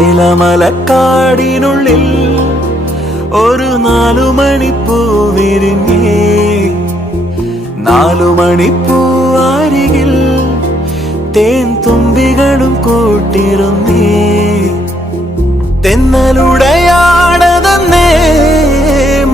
ഏലമലക്കാടിനുള്ളിൽ ഒരു 4 മണിപ്പൂ വിരിഞ്ഞേ. 4 മണിപ്പൂ അരികിൽ തേൻ തുമ്പികളും കൂട്ടിരുന്നേ. തെന്നലുടയാടതന്നേ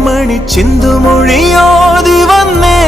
മണിച്ചിന്തുമൊഴിയോതി വന്നേ.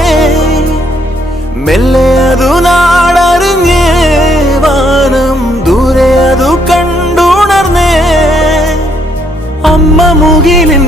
മെല്ലെ അതു നാടറിഞ്ഞേ, വാനം ദൂരെ അതു കണ്ടുണർന്നേ. അമ്മ മുകിലിൻ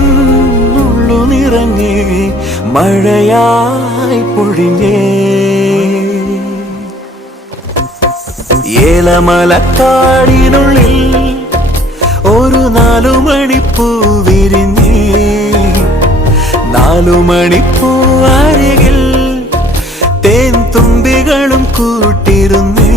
ഉള്ളു നിറഞ്ഞേ, മഴയായി പൊഴിഞ്ഞേ. ഏലമലക്കാടിനുള്ളിൽ ഒരു 4 മണിപ്പൂ വിരിഞ്ഞേ. 4 മണിപ്പൂ അരികിൽ തേൻ തുമ്പികളും കൂട്ടിരുന്നേ.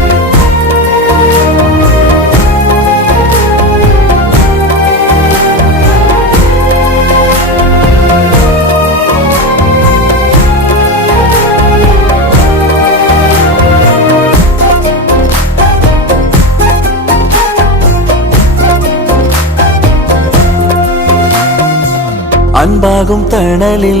അൻപാകും തണലിൽ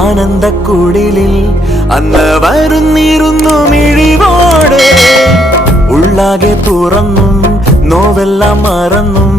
ആനന്ദക്കുടിലിൽ അന്ന് വരുന്നിരുന്നു മിഴിവോടെ. ഉള്ളാകെ തുറന്നും നോവെല്ലാം മറന്നും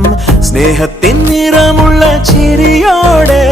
സ്നേഹത്തിൻ നിറമുള്ള ചിരിയോടെ.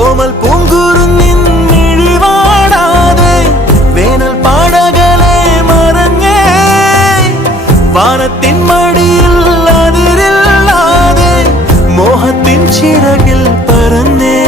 ഓമൽ പൂങ്കുറുന്നിൻ മിഴിവാടാതെ വേനൽ പാടകളെ മറഞ്ഞേ. വാനത്തിൻ മടിയിൽ അതിരില്ലാതെ മോഹത്തിൻ ചിറകിൽ പറന്നേ.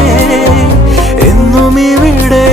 എന്നും ഇവിടെ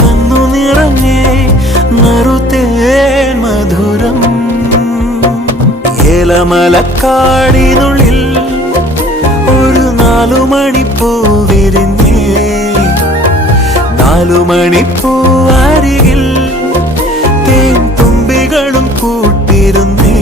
വന്നു നിറഞ്ഞേ നറുതേൻ മധുരം. ഏലമലക്കാടിനുള്ളിൽ ഒരു 4 മണിപ്പൂ വിരിഞ്ഞേ. 4 മണിപ്പൂ അരികിൽ തേൻ തുമ്പികളും കൂട്ടിരുന്നേ.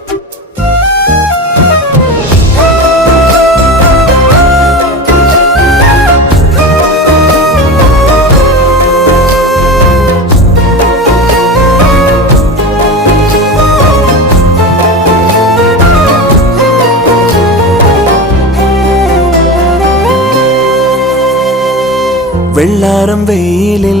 വെള്ളാരം വെയിലിൽ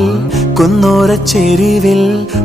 കുന്നോര ചെരിവിൽ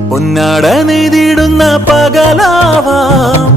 പൊന്നാട നെയ്തിടുന്ന പകലാവാം.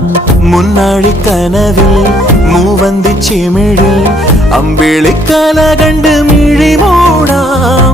മുന്നാഴി കനവിൽ മൂവന്തി ചിമിഴിൽ അമ്പിളിക്കല കണ്ട് മിഴി മൂടാം.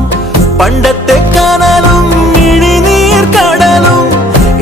പണ്ടത്തെ കനലും മിഴിനീർ കടലും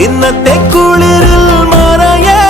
ഇന്നത്തെ കുളിരിൽ മറയേ.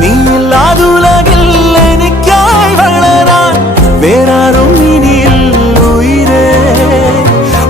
നീയില്ലാതുലകിൽ എനിക്കായി വളരാൻ വേറാരും ഇനിയിൽ ഉയരേ.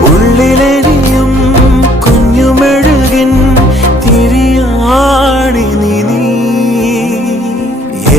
ഉള്ളിലെരിയും കുഞ്ഞുമെഴുകിൻ തിരിയാണി നീ.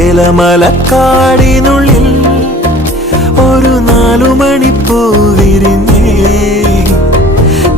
ഏലമലക്കാടിനുള്ളിൽ ഒരു 4 മണിപ്പൂ വിരിഞ്ഞേ.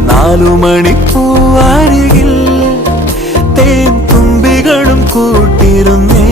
4 മണിപ്പൂ അരികിൽ തേൻ തുമ്പികളും കൂട്ടിരുന്നേ.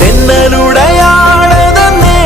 തെന്നലുടയാടതന്നേ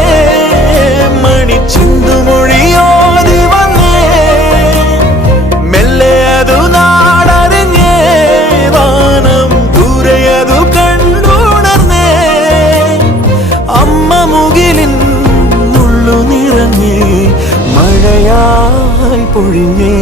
മണിച്ചിന്തുമൊഴിയോതി വന്നേ. മെല്ലെ അതു നാടറിഞ്ഞേ, വാനം ദൂരെ അതു കണ്ടുണർന്നേ. അമ്മ മുകിലിൻ ഉള്ളു നിറഞ്ഞേ, മഴയായി പൊഴിഞ്ഞേ.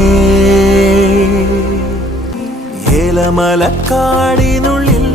ഏലമലക്കാടിനുള്ളിൽ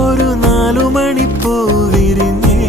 ഒരു 4 മണിപ്പൂ വിരിഞ്ഞേ.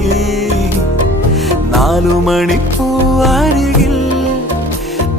4 മണിപ്പൂ അരികിൽ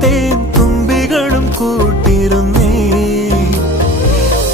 തേൻ തുമ്പികളും കൂട്ടിരുന്നേ.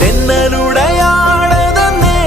തെന്നലുടയാടതന്നേ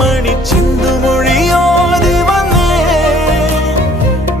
മണിച്ചിന്തുമൊഴിയോതി വന്നേ.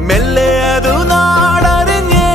മെല്ലെ അതു നാടറിഞ്ഞേ,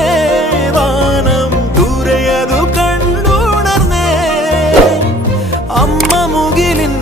വാനം ദൂരെ അതു കണ്ടുണർന്നേ. അമ്മ മുകിലിൻ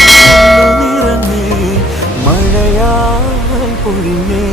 നിറഞ്ഞേ, മഴ മഴയാൽ പൊഴിഞ്ഞേ